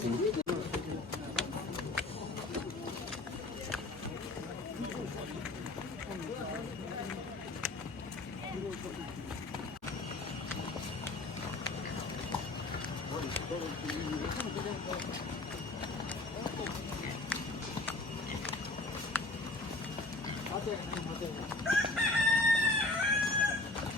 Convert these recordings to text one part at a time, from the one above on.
สิ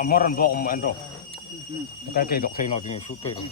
Amoran bo ando. Kay dok say no tin shoot pero.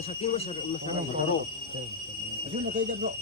Saking masarap. Ayun na kay bro.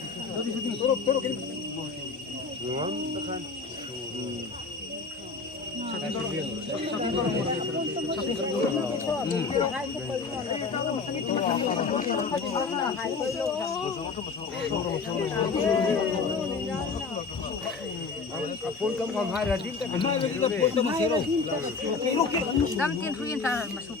Damtin huyin ta masuk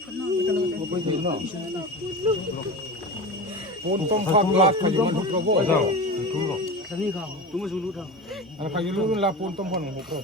no. Puntom khaglat kayu manuk ko ada. Sani ka. Tumu sulu ta. Ana kayu lurun la puntom pon ko.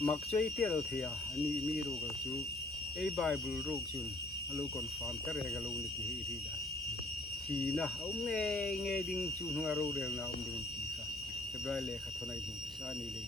Mặc chơi tiêu thì à, anh mi rồi cái chú, ấy Bible rồi chú, alo còn phàm cái này cái lâu này thì na, ông nghe đinh chú hoa rồi đều là ông đinh thì sao, cái bài lệ khát thôn này cũng sao này lên,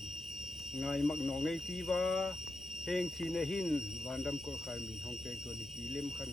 ngày mặc nó ngay thì va, heng thì này hin, van đâm có khai mình hong keng tuần thì lem khăn,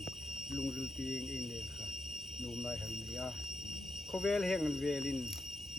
lung rưu tiếng in lên khá, nôm này hàng này à, có vel heng vel in,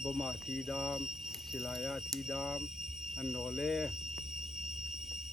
bom thì đam, silaya thì đam, anh nói lệ.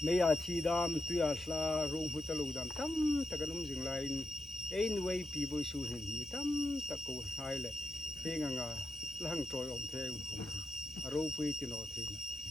Mấy à thi đam tuy à sa rung hút tàu đam tam ta cái nôm dừng lại ein way pi bôi su hình tam ta cô hai lệ thế ngang lang trôi ông thế ông râu pui thì nó thế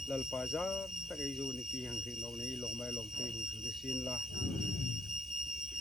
lal pa za ta cái zo ni ti hàng thế nó này lòng mai lòng thế cái xin la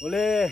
ole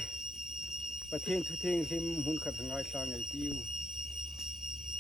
ประเทศทุกที่หิมหุ่นขัดง่ายสร้างไอ้ทิว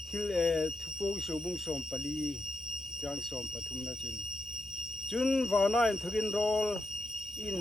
ที่ทุกพวกสูบุงสมปลีจางสมปทุมนาจุนวานาอินทุกินโรลอิน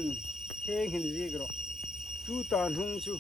เฮงหินซีกรอ จูตานหงจู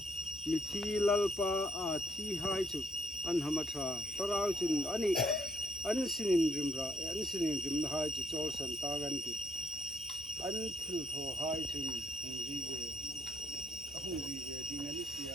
มิทีลัลปาอาทีหายจูอันหมัทราตราวจุนอันนี้อันสินินริมราอันสินินริมหายจูโจลสันตากันติอันทิลโทหายจุนหงรีเวดิงันเสีย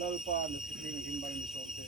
ลัลปานุทิเทงหิมบันมิโซเต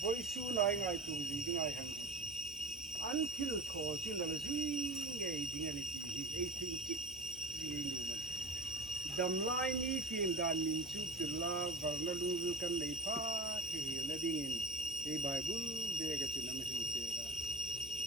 โอยชูนายไงตูจีดิงไงหังอันทิลโทจุนละจุยไงดิงันติไอทิงจิตจีนูมันดำลายนี้ทีมดานมินจูปิลาวังนลุงรุกันเลยพาที่ละดิ่งไอ้ไบเบิลเดกจุนน้ำมันเตกา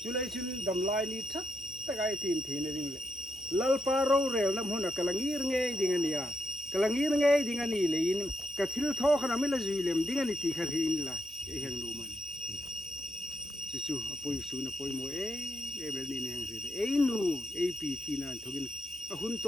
จุเลยจุนดำลายนี้ทัดตะไกทีมทีละดิ่งเลยลัลปาโรเรลน้ำหุ่นกำลังยีร์ไงดิ่งอันนี้กำลังยีร์ไงดิ่งอันนี้เลยอินกะทิลท้อขนาดไม่ละจุยเลยดิ่งอันนี้ตีขัดหินละไอ้ยังรู้มันจู่ๆอภัยสูนอภัยโมเอเบลนี่เนี่ยสิไอ้นูไอ้ปีที่นั่นทุกินหุ่นโต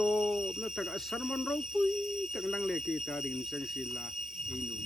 นั่นตะกัสมันเราปุ้ยตะกันังเล็กตาดิ่งสังสินละไอ้นู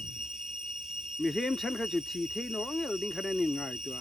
มีเรื่องฉันเขาจุดที่เทน้องเอลดิ่งขนาดนี้ง่ายตัว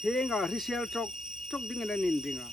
เฮงอ่ะริเซลจอกดิ่งขนาดนี้ดิ่งอ่ะ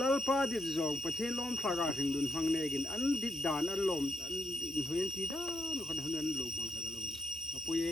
ลัลปาดิดจงประเทศล้อมพลากาถึงดุนฟังเนกินอันดิดดานอันล้อมอันอินเฮียนที่ด้านคนนั้นล้อมฟังตะกล้อมอภัย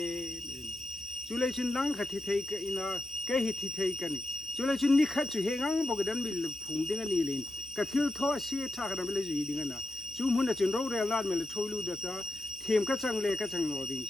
จุเลยชุนนั่งขัดที่เทกันอินาแกหิที่เทกันนี่จุเลยชุนนี่ขัดจุเฮงังบอกกันบิลพุ่งดิ่งอันนี้เลยกะทิลท้อเสียท่ากันไม่เลยจุดิ่งอันน่ะจุมุ่นจะจุนเราเรียลลาดไม่เลยช่วยลูกเด็กจ้าเทียมก็จังเล็กก็จังโนดิ่ง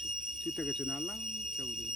จุแต่ก็จุนั่งลังเจ้าดิ่ง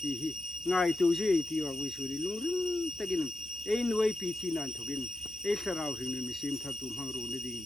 ที่ง่ายตัวจุที่ว่าวิสุริลุงรึตะกินไอ้หน่วยปีที่นั่นทุกินไอ้สระเราถึงมีซิมทัดตุมหังรูนี่ดิ่ง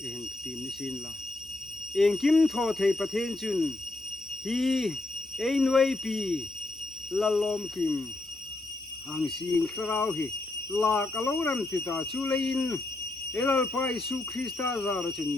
เองทีมนี่สินละเองกิมทอเทประเทศจุนฮีไอ้หน่วยปีละลมกิมหังสิงสระเราฮีลากะโลรันติตาจุเลอินเอลลปายสุคริสตาซาร์จุน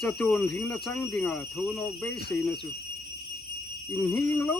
จะตูนหิงนะจังดิงาทูนอกเบสนะจุอินหิงโล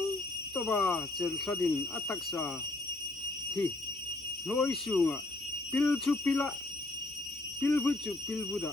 ตัวเจลสดินอัตักษาที่น้อยสูงปิลจุปิละปิลวุจุปิลวุดะ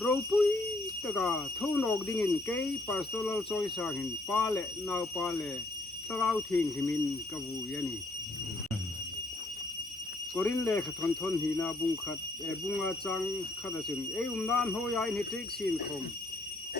เราปุยตะกาทูนอกดิ่งเกย์พาสโตลจอยสังปาเลนาวปาเลสราวทิ้งหิมินกบูยันีกรินเล็กทนหินาบุงขัดบุงอาจังขัดจุนนานโฮยายนิติกสินคม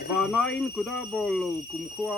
วานาอินกุดาบอลกุมขวา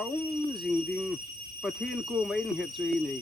จิงดิงปะเทนกูมาอินเฮตจุยนี่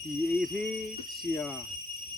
ที่ที่เสีย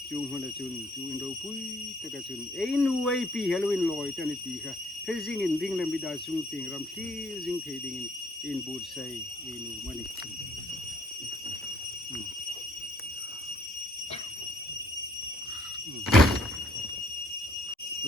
จุงหันจุนจูอินโดปุยตะกจุนนูปีเฮโลวีนลอยตันตีค่ะเฮจิงอินดิงเลมิดาจุงติงรำที่จิงเทดิงอินบูดไซนูมันนี่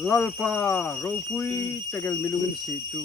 ลัลปาโรปุยตะเกลมิลุงสิตู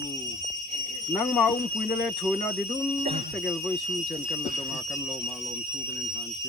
นังมาปุยนั่นแหละช่วยนาดิดุมตะเกลไว้ซุนเชนกันละดงอากันโลมาลมทูกันหันเจ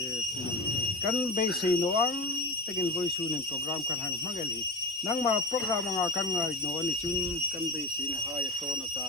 กันเบสิโนอังตะเกลไว้ซุนในโปรแกรมกันหังมังเกลีนังมาโปรแกรมงากันงาโนอันนี้จุนกันเบสินหายโซนาตา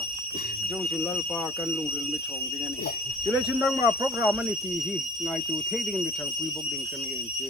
จงจุนลัลปากันลุงเริลมิทองดิ่งนี่จุเลยจุนนังมาโปรแกรมมันนี่ตีฮีง่ายตูเทดิ่งมิทางปุยบกดิ่งกันเงินเจ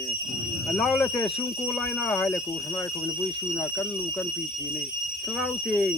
อันนั้นเลยแต่ซุงกูไลน่าให้เลยกูทำไมกูไม่ปุยซุนกันลูกันปีทีนี่สลาวติง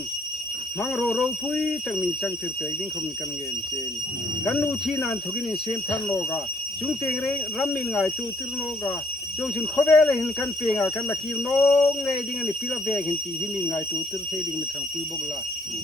มังโรปุยตั้งมีจังถือเป็ดดิ่งเขามีกันเงินเจนี่กันลูที่นั่นทุกินเสียมทันโลกาจุงเตงเร่รำมินง่ายตูติรโลกาจงจุนเขาเวลเห็นกันเปียงกันละคีน้องไงดิ่งนี่พิลาเวกเห็นตีที่มินง่ายตูติรเทดิ่งมิทางปุยบกละ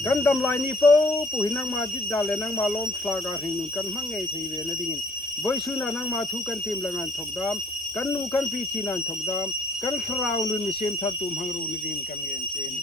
กันดำลายนี่ปูหินังมาดิดดาเลนังมาล้อมฟลากาเห็นนุ่นกันมังไงทีเวนะดิ่งบ่อยสุนันังมาทุกันทีมละงานถกดามกันนูกันปีที่นั่นถกดามกันสราวนุ่นมีเสียมทัดตุมหังรูนี่ดิ่งกันเงินเจนี่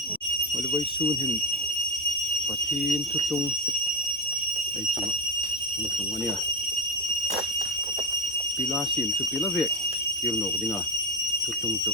วันบ่อยสุนเห็นปะทีนทุลุงไอ้จังมันตรงวันนี้ปีลาสิมสุปีลาเวกเกี่ยวนกดิ่งทุลุงจุ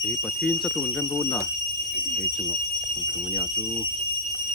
ไอ้ปะทีนจะตุนเริ่มรุ่นน่ะไอ้จังมันตรงวันนี้จู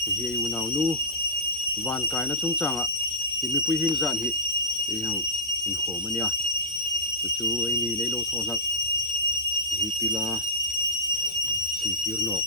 ไอ้เฮียอยู่นาวนูวานกายนะจงจังที่มีผู้หิงจานหิไอ้ยังอินโขมันเนี่ยจู่ไอ้นี่ในโลทอสักฮีปีลาสีเขียวนก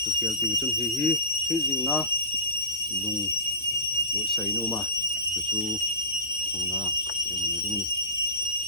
สุเขียวจริงจนฮีจริงนะลุงบุษย์โนมาจู่ของนาเอ็มนี่ดิ่ง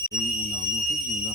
ไอ้อุณาวนูจริงนะ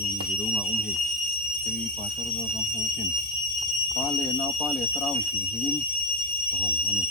ลุงดีลุงอาฮีไอ้ปัสสาวะรำโฮกินปาเลนาปาเลตราวจริงหินก็ห้องอันนี้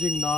จริงนะ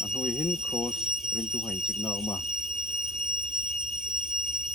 อันนี้หินครอสเรื่องตัวหินจิกนาออกมา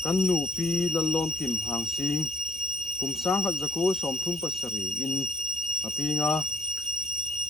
กันหนูปีลันลอมกิมหางซิงกุมสร้างหัดจะโกสอมทุ่มปัสสรีอินอปีงา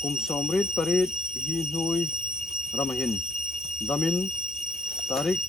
กุมสอมริดปริดฮีนุยรามหินดามินตาริก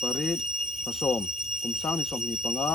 ปริดผสมกุมสร้างในสมหีปังา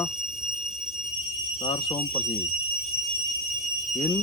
ตาร์สมปังฮีอิน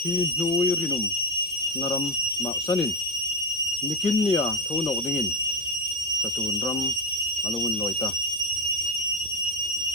ฮีนุยรินุมนารมมาสันินนิกินเนียทูนกดิงินสตูนรำอลวนลอยตา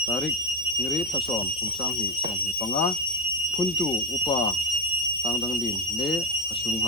ตาริกนิริทสอมคุมสร้างหีสอมหีปังอาพุนตูอุปาทางดังดินเลอสุงไฮ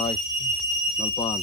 นัลปาน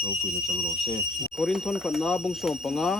เราปุยนจังโรเซโครินทอนขันนาบุงสอมปังอา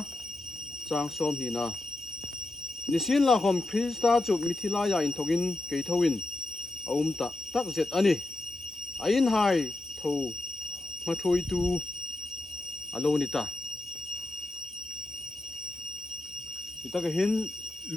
จางสอมหีนานิสินลาคอมคริสตาจุมิทิลายาอินทกินเกยทวินอาตะตักเสร็จอันนี้อินไฮทูมาช่วยตูอโลนิตาอิตาก็เห็น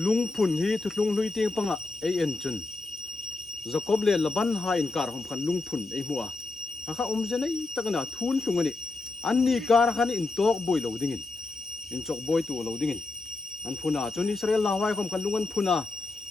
ลุงพุ่นฮีทุลุงลุยเตียงปังอะไอเอ็นจุนจะกบเลียนละบันหาอินการของพันลุงพุ่นไอหัวข้าอมเจนไอตะกันอะทุนลุงอันนี้อันนี้การขันอินตอกบอยเหลาดิ่งินอินจอกบอยตัวเหลาดิ่งินอันพุ่นอะจนอิสราเอลลาวายของพันลุงอันพุ่นอะ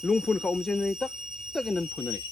ลุงพุ่นข้าอมเจนไอตะกันนั้นพุ่นอันนี้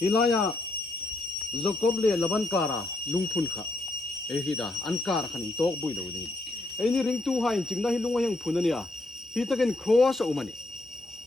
ฮิลายาจะกบเลียนละบันการะลุงพุ่นข้าไอฮิดาอันการขันอินตอกบอยเหลาดิ่งินไอนี่ริงตู้หายจริงได้ลุงว่ายังพุ่นอันนี้อะที่ตะกันครอสอุมันนี่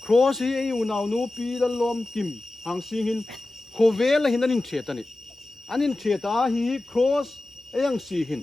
ครอสที่อยู่นาวนูปีลันลอมกิมหางซิงหินโคเวลหินนั่นเทียตันนี่อันนี้เทียตาฮีครอสยังซีหิน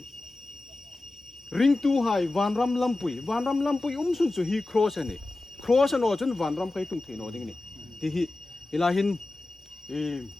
ริงตูไฮวันรำลำปุยสุนสุฮีครอสนี่ครอสนอจนวันรำใครตุงเทนอดิ่งนี่ที่ฮีเวลาหิน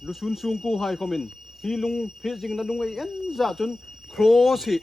ลุสุนซุงกูไฮคอมเมนฮีลุงเพจจิงนั่นลุงไอเอ็นจ่าจนครอสฮี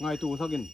ไงตูทักิน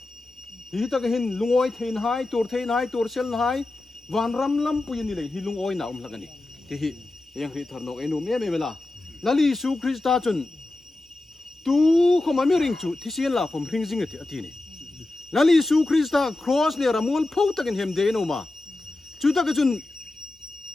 ที่ตะกี้เห็นลุงอ้อยเทนหายตัวเทนหายตัวเซลหายวันรำลำปุยนี่เลยที่ลุงอ้อยน่าลักกันนี่ที่ยังที่ทารนกไอ้หนุ่มเวลาแล้วลิซูคริสตาจนตูเขามาไม่ริงจูที่เสียนละผมริงจริงอ่ะที่นี่แล้วลิซูคริสตาครอสเนี่ยรามูลพูดตะกี้เห็นเดนออกมาจุดตะกี้จน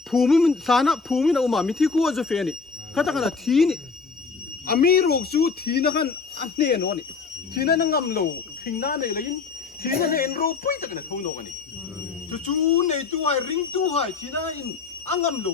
ภูมิมันฐานะภูมิน่ะออกมามีที่ขั้วจะเฟนี่ข้าตะกันทีนี่อามีโรคจูทีนั่นกันอันเนียนวะนี่ทีนั่นงำโลทิ้งหน้าในเลยทีนั่นเอ็นโรปุ้ยตะกันทุ่งนกอันนี้จู่ๆในตัวริงตัวหายทีนั่นอินอังมลู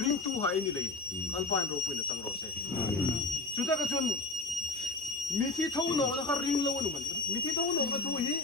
ริงตัวหายนี่เลยอัลปานโรปุ้ยนะจังโรเซ่จู่ตะกันมีที่ทุ่งนกนะครับริงโลนุมันมีที่ทุ่งนกนะทุ่งฮี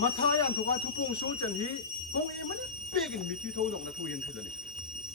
มาทายันถูกว่าทุกปงโซจันฮีกงเอ็มันเป๊กินมีที่ทุ่งนกนะทุ่งเห็นเท่านั้น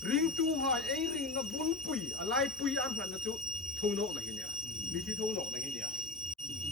ริงตัวหายไอริงนะบุญปุ้ยอะไรปุ้ยอันนั้นนะจู่ทุ่งนกนะเห็นเนี่ยมีที่ทุ่งนกนะเห็นเนี่ย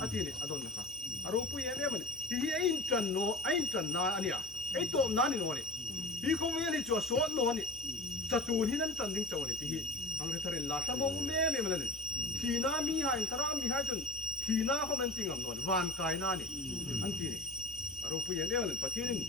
อาทิตย์นี้อดอนนะครับอารมณ์ปุยเอ็มมันที่ไอ้จันโนไอ้จันนาอันนี้ไอ้ตัวนั้นนี่โน่นนี่เขาไม่ได้จัวสวนโน่นนี่จัตุที่นั่นจันดิ้งจัวนี่ที่อังกฤษเรียนลาสมองเม่มันเลยที่น่ามีหายตรามีหายจนที่น่าเขามันจริงอ่ะโน่นวันกายน่านี่อันที่นี่อารมณ์ปุยเอ็มมันปะที่นึง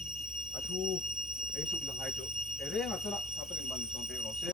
อาทูไอ้สุกหลังหายจัวไอ้เรื่องอะไรถ้าเป็นมันส่งไปรอเซ่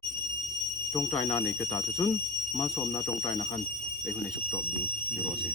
จงใจน่านี่ก็ตาจุนมันสมน่าจงใจนะคันไอ้คนไอ้สุกตบดิ้งในรอเซ่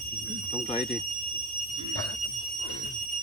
จงใจที่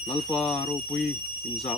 ลัลปาโรปุยอินซา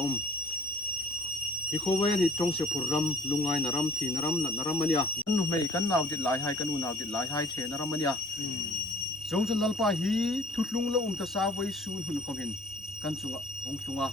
ฮิโคเวนฮิจงเสพรำลุงไงนารำทีนารำนารำมันยาอันนู้นไม่กันนาวติดหลายให้กันนู่นนาวติดหลายให้เชนารำมันยาจงจนลัลปาฮีทุดลุงละตะสาวไว้ซูนหุ่นคอมเห็นกันสุงะหงสุงะ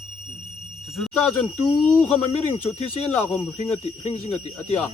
จุดตาจนตูเขาไม่ริงจุดที่เสียนละคมริงอติริงจิงอติอติอา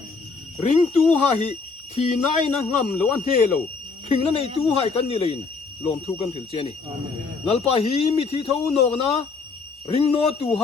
ริงตูหาฮีทีนายนะงำโลอันเทโลริงนั่นไอตูหายกันนี่เลยลมทุกันถึงเจนี่นัลปาฮีมิที่เท่านกนะริงโนตูไฮ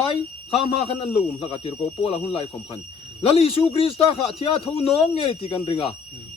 ข้ามหากันอันลุมสักติรโกโปละหุ่นไหลข่มขันลลิซูคริสตาข้าที่อาเท่านกเงยที่กันริงอ่ะ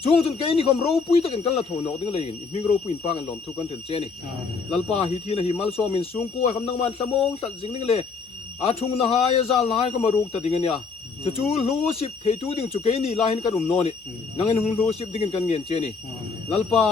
จงจนเกนี่ข่มรูปุยตะกันกันละเท่านกดิ้งเลยมิงรูปุยปากันลมทุกันถึงเจนี่นัลปาฮีที่นะฮิมัลโซมินซุงกู้คำนังมันสมองตัดสิ่งดิ้งเลยอาชุงนะฮายาซาลายก็มารูกตัดดิ้งเนี่ยจู่ลูสิบเทตูดิ้งจุเกนี่ลายเห็นกันนนี่นั่งเงินหุ่นลูสิบดิ้งกันเงียนเจนี่นัลปา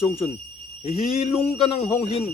จงจนฮีลุงกันนังหงหิน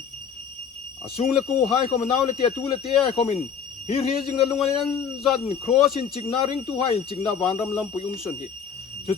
สุงเลกูหายคอมนาวเลเตียตูเลเตียคอมินฮีเฮจิงเลลุงอันนั้นจันครอสินจิกนาริงตูหายจิกนาวันรำลำปุยสุนฮิ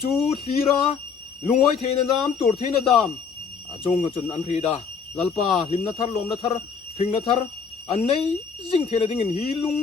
จู่ทีระลุงหอยเทนดามตัวเทนดามจงจนอันพีดาลัลปาลิมนัทลมนัทพิงนัทอันนี้จิงเทนดิ่งฮีลุง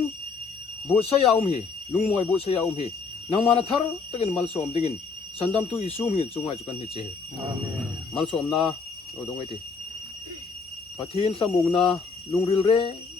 บุษยาฮีลุงมวยบุษยาฮีนางมานัทตะกินมัลสอมดิ่งสันดำตุอิสุมหินจงไอจุกันฮิเจมัลสอมนาโอ้ดงไอติปะทีนสมุงนา ลุงริลเร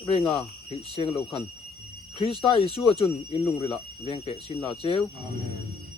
เรงาหิเสียงโลคันคริสต์อิสุจุนอินลุงริละเวียงเตสินลาเจว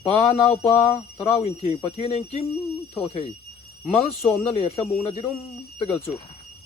ปานาวปาตราวินทิงปะเทเนงกิมโทเทมัลสอมนาเลตะมุงนาดิรุมตะกัลจุ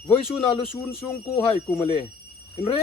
ไวซูนาลุซุนซุงกูไฮกูมะเลอินเร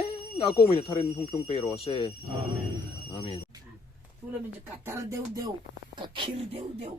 งาโกมินทารินหุงตุงเปโรเซอาเมนอาเมน Tula min katar dew kakir dew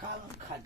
kan kan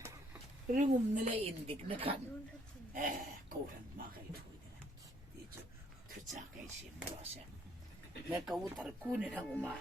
ringum nila indik na kan kauran makay tuwi na dito tutsa kay siya mawasa na kautar kunin ang uma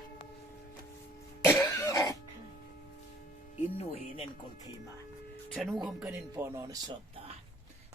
inuhinin kong tema tanugam kanin po no na sota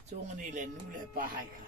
so nga nila nula pahay ka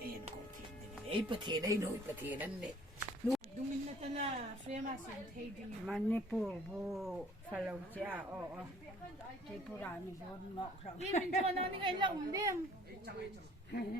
ayan kong tema ay patinan ay patinan ni Manipur bu kalau cia Tripurani bon ngok ra. Min cho na ni ngai long ding.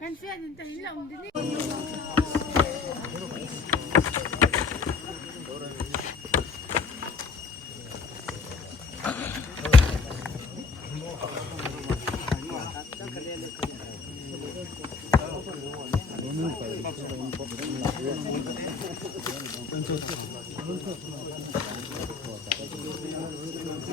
Kan sia ni tai long ni.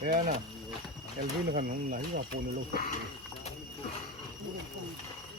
Kaya na. Elvin kan nang lahi wa pon lo.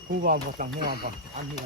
Ku wa ba tang wa ba. An ni.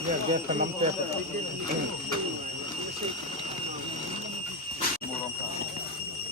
Ya, dia tanam teh.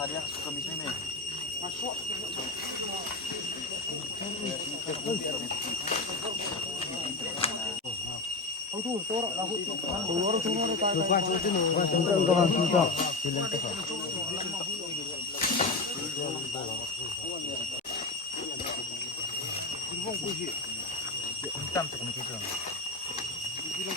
Karya suka misal ni. Masuk.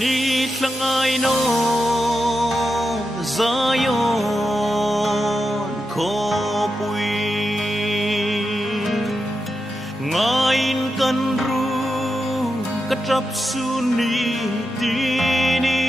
Ni tlangai no Zion ko pui ngain kan ru katrap suni tini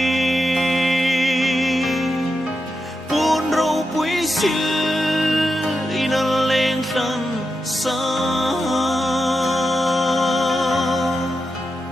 pun ro pui sil inaleng tan sa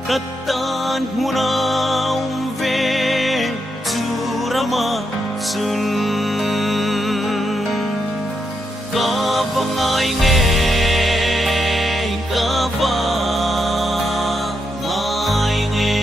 katan huna sun ka vangai nge ka vangai nge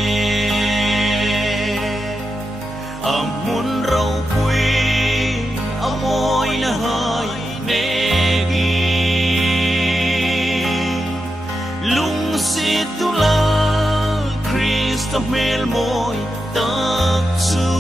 amun rau pui amoy na hai ne môi tắc chu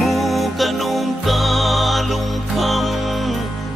mu kanum ka lung kham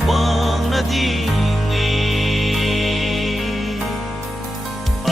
bang na di ngi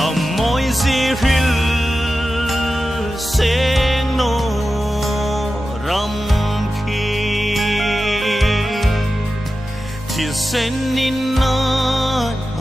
amoy ziril seng no ram khi thì sen in na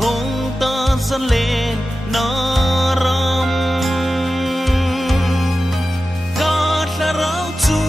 hong ta san lên na ram ka la rau chu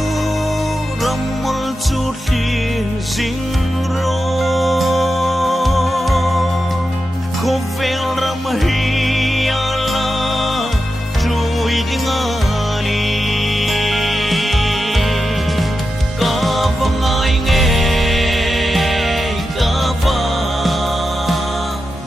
ram mol chu thi sing ro ko vel ram hi ala trui dingani ka vangai nge ka va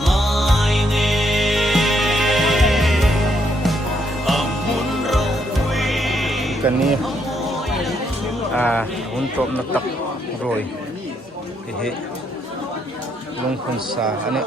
ngai nge amun ro wi กันนี้หุ่นตบนักตักรวยเฮ้ลงคนสาอันนี้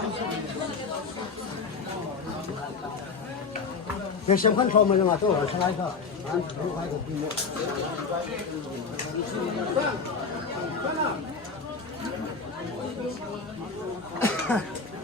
เสียงคันโทรมาจะมาตัวใช่ไหมครับรู้ไหมกับพี่เนี่ย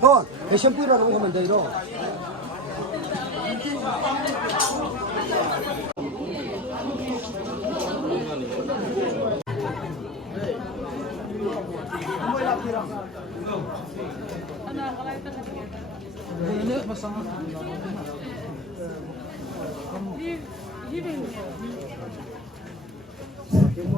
โทษเสียงพี่เราต้องทำมันได้ด้วย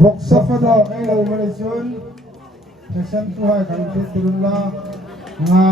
Bok safado ay law malaysun Kesan tuhay kang tuturun la nga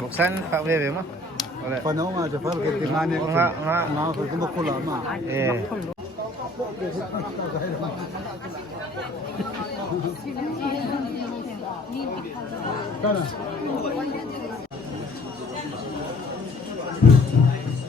Buksan Pak Bebe mo? Wala. Paano nga sa para kay tingani nga ko kumakula ma. Kana.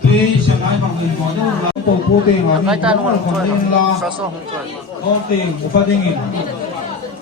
Tuy sẽ ai bằng người có đâu là tổ phụ tiền và Ngay ta luôn nhưng là so hong chuan. có tiền của phát đình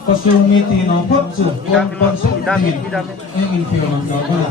có số mi tiền nó phát sự con số tiền nhưng mình phiền làm đó có là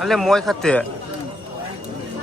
Ale moy khate.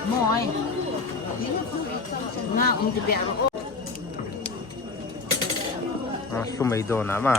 Moy. Nga ti biaro. Sumay do na ma.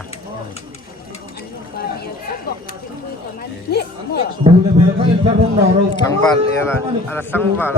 Sangbal yala ala sangbal.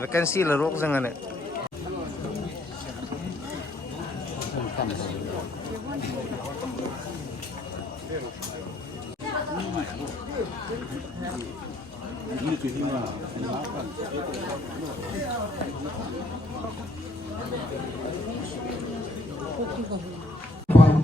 Vacancy la rok sang ane.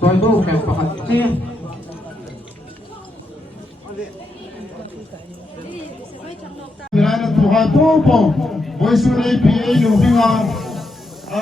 Tôi đu kèm vào hạt chia Nilai na tuha tupo Boy sunay PA yung hinga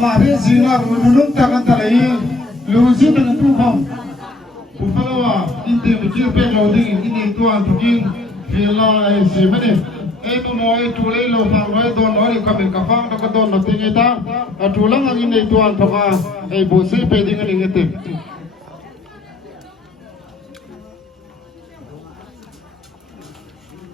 Mari zinga Ululong takan talay Luzi na tupang Pupalawa Hindi mikir pe loading Hindi tuan tuking Fila ay si mani Ay bumoy tulay lo pang roy don Ori kami kafang nakadon Nating ita At tulang ang hindi tuan Paka ay busi pwede nga ningitip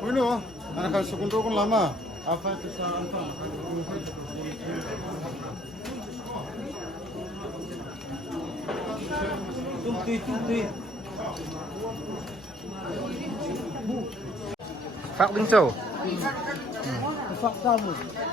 Bueno, anak segundo con lama. Apa itu sa Phác đứng sâu.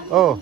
Ồ.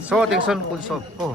So tiếng xuân quân so. Ồ.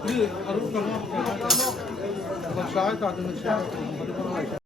Ini arus kamu, kalau saya kata